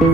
On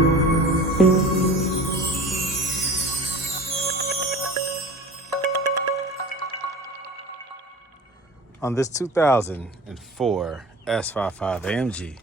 this 2004 S55 AMG,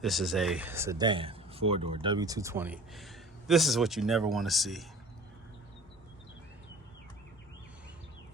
this is a sedan, 4-door W220. This is what you never want to see.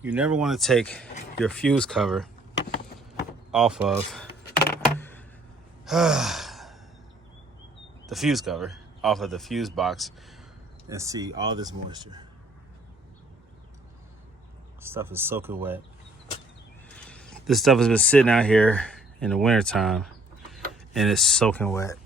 You never want to take your fuse cover off of the fuse cover off of the fuse box and see all this moisture. Stuff is soaking wet. This stuff has been sitting out here in the wintertime and it's soaking wet.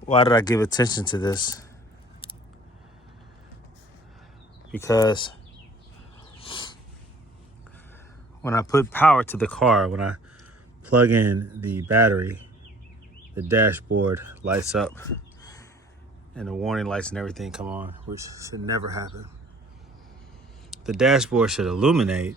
Why did I give attention to this? Because when I put power to the car, when I plug in the battery, the dashboard lights up and the warning lights and everything come on, which should never happen. The dashboard should illuminate,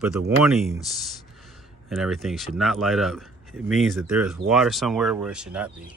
but the warnings and everything should not light up. It means that there is water somewhere where it should not be.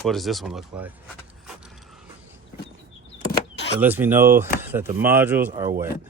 What does this one look like? It lets me know that the modules are wet.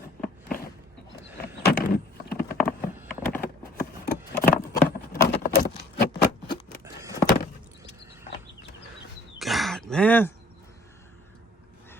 God, man.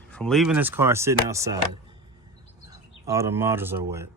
From leaving this car sitting outside, all the modules are wet.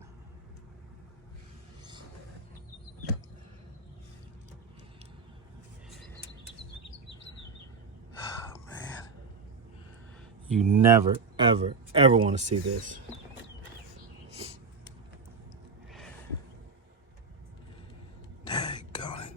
Oh, man. You never, ever, ever want to see this. Daggone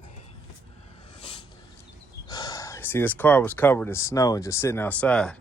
it. See, this car was covered in snow and just sitting outside.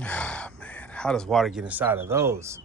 Oh, man, how does water get inside of those?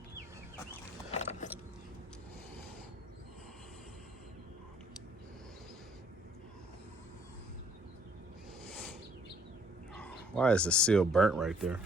Why is the seal burnt right there?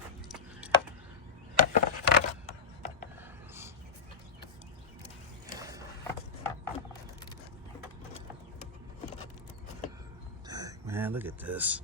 Dang, man, look at this.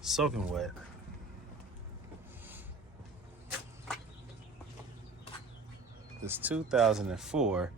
Soaking wet. This 2004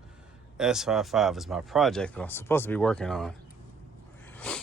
S55 is my project that I'm supposed to be working on.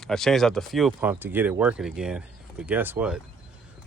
I changed out the fuel pump to get it working again, but guess what?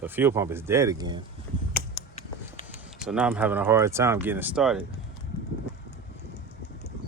The fuel pump is dead again. So now I'm having a hard time getting it started.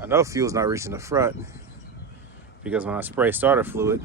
I know fuel's not reaching the front because when I spray starter fluid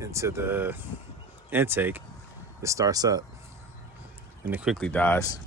into the intake, it starts up and it quickly dies.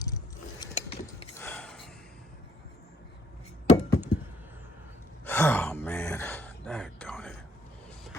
Oh man, daggone it.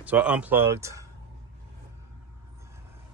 So I unplugged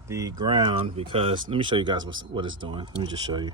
the ground because, let me show you guys what it's doing. Let me just show you.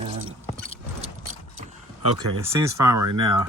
And, okay, it seems fine right now.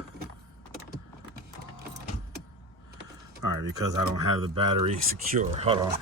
All right, because I don't have the battery secure. Hold on.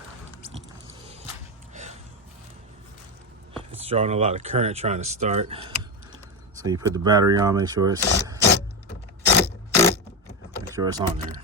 It's drawing a lot of current trying to start. So you put the battery on, make sure it's on there.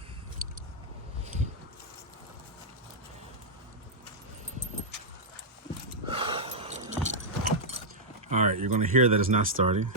All right, you're gonna hear that it's not starting.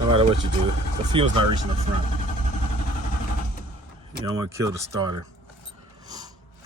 No matter what you do, the fuel's not reaching the front. You don't want to kill the starter.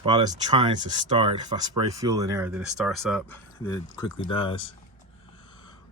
While it's trying to start, if I spray fuel in there, then it starts up and then it quickly dies.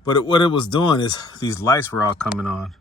But what it was doing is these lights were all coming on.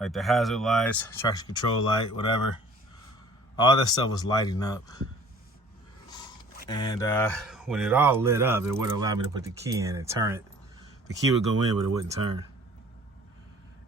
Like the hazard lights, traction control light, whatever. All that stuff was lighting up. And when it all lit up, it wouldn't allow me to put the key in and turn it. The key would go in, but it wouldn't turn.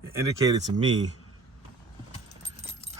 It indicated to me,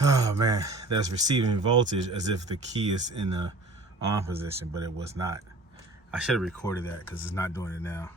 oh man, that's receiving voltage as if the key is in the on position, but it was not. I should have recorded that because it's not doing it now.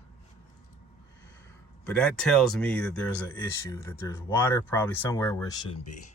But that tells me that there's an issue, that there's water probably somewhere where it shouldn't be.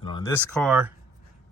And on this car,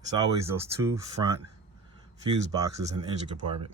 it's always those two front fuse boxes in the engine compartment.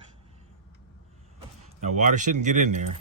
Now, water shouldn't get in there,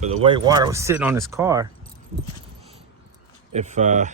but the way water was sitting on this car, if the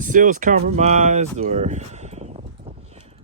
seal is compromised, or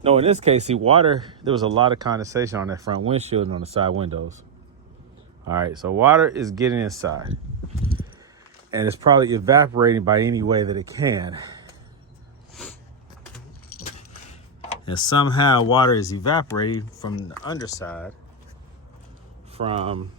no, in this case, see, water, there was a lot of condensation on that front windshield and on the side windows. All right, so water is getting inside, and it's probably evaporating by any way that it can. And somehow water is evaporating from the underside, from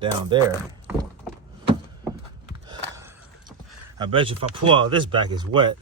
down there. I bet you if I pull all this back, it's wet.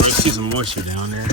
I see some moisture down there.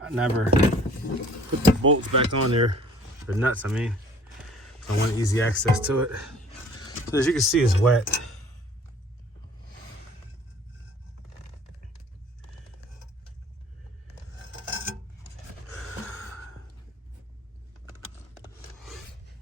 I never put the bolts back on there, the nuts, I mean. I want easy access to it. So as you can see, it's wet.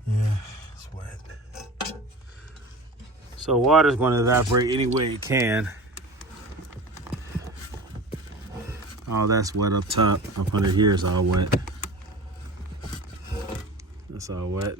Yeah, it's wet. So water's going to evaporate any way it can. Oh, that's wet up top. Up under here is all wet. That's all wet.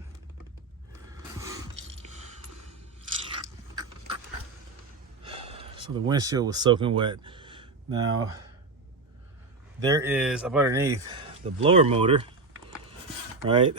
So the windshield was soaking wet. Now, there is up underneath the blower motor, right?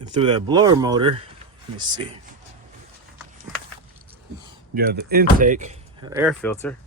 And through that blower motor, let me see. You have the intake, air filter,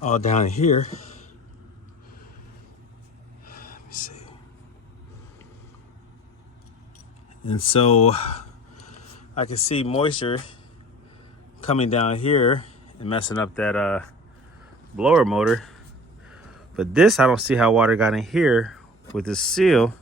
all down here. Let me see. And so I can see moisture coming down here and messing up that blower motor. But this, I don't see how water got in here with this seal.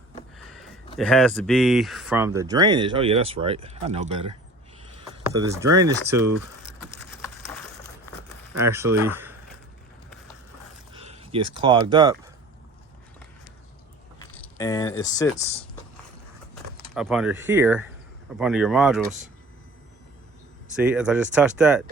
It has to be from the drainage. Oh yeah, that's right. I know better. So this drainage tube actually gets clogged up and it sits up under here, up under your modules. See, as I just touched that,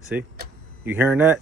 see, you hearing that?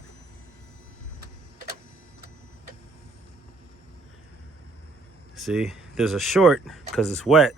See, there's a short because it's wet.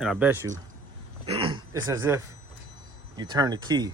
And I bet you, it's as if you turn the key.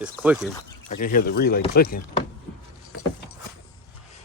It's clicking. I can hear the relay clicking.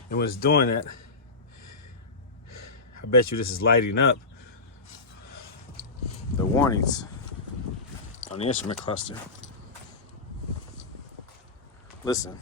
And when it's doing that, I bet you this is lighting up the warnings on the instrument cluster. Listen.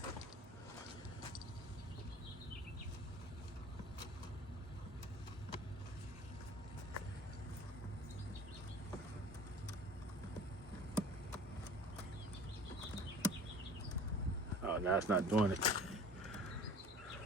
Oh, now it's not doing it.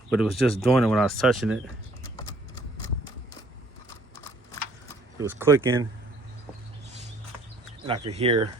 But it was just doing it when I was touching it. It was clicking. And I could hear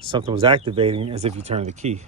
something was activating as if you turn the key.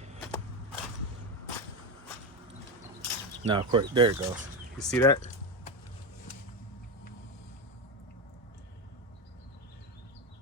Now, of course, there it goes. You see that?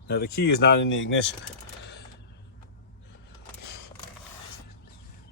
Now, the key is not in the ignition.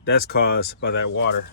That's caused by that water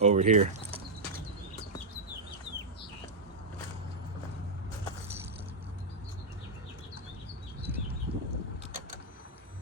over here.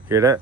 Hear that?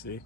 See?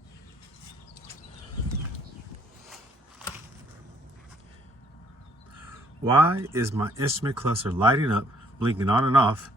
Why is my instrument cluster lighting up, blinking on and off,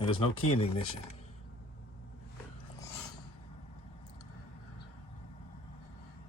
and there's no key in the ignition?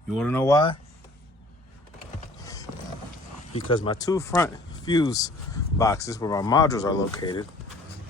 You want to know why? Because my two front fuse boxes where my modules are located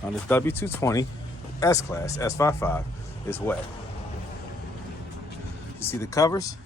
on this W220 S-Class, S55, is wet. You see the covers?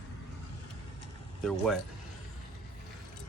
They're wet.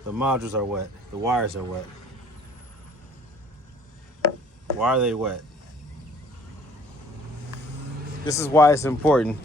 The modules are wet. The wires are wet. Why are they wet? This is why it's important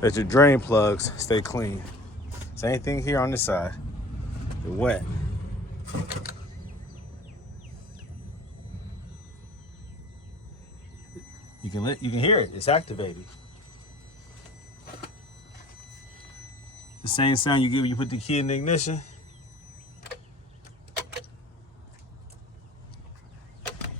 that your drain plugs stay clean. Same thing here on this side. They're wet. You can hear it. It's activated. The same sound you get when you put the key in the ignition.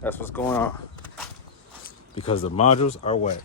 That's what's going on. Because the modules are wet.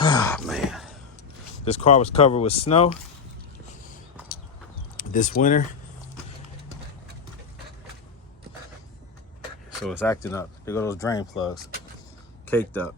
Ah, man. This car was covered with snow this winter. So it's acting up. There go those drain plugs. Caked up.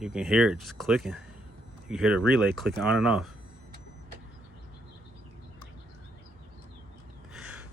You can hear it just clicking. You can hear the relay clicking on and off.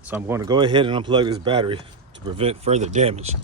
So I'm going to go ahead and unplug this battery to prevent further damage.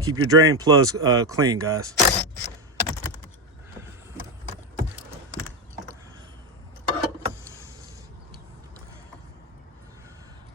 Keep your drain plugs clean, guys.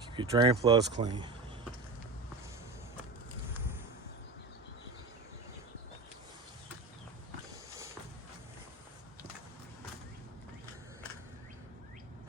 Keep your drain plugs clean.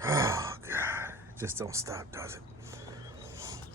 Oh, God. It just don't stop, does it?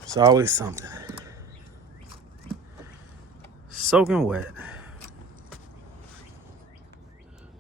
It's always something. Soaking wet.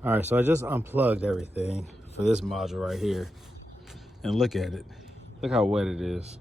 All right, so I just unplugged everything for this module right here. And look at it. Look how wet it is.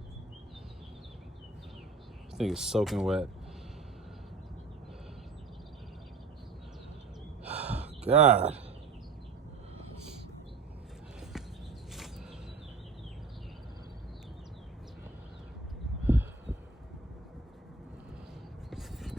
I think it's soaking wet. God.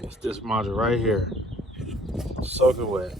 It's this module right here. Soaking wet.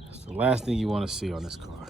That's the last thing you want to see on this car.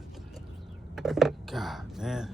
God, man.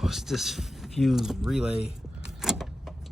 What's this fuse relay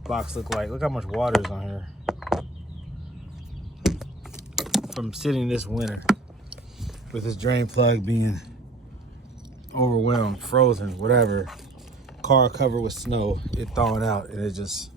box look like? Look how much water is on here. From sitting this winter with this drain plug being overwhelmed, frozen, whatever. Car covered with snow, it thawing out, and it just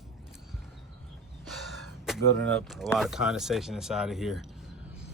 building up a lot of condensation inside of here.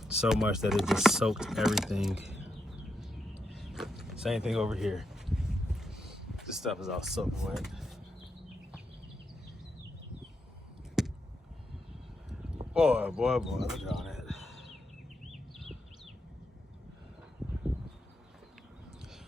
So much that it just soaked everything. Same thing over here. This stuff is all soaking wet. Boy, boy, boy, look at all that.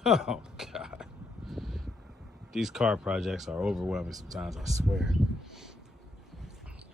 Oh, God. These car projects are overwhelming sometimes, I swear.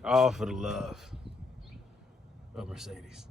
All for the love of Mercedes.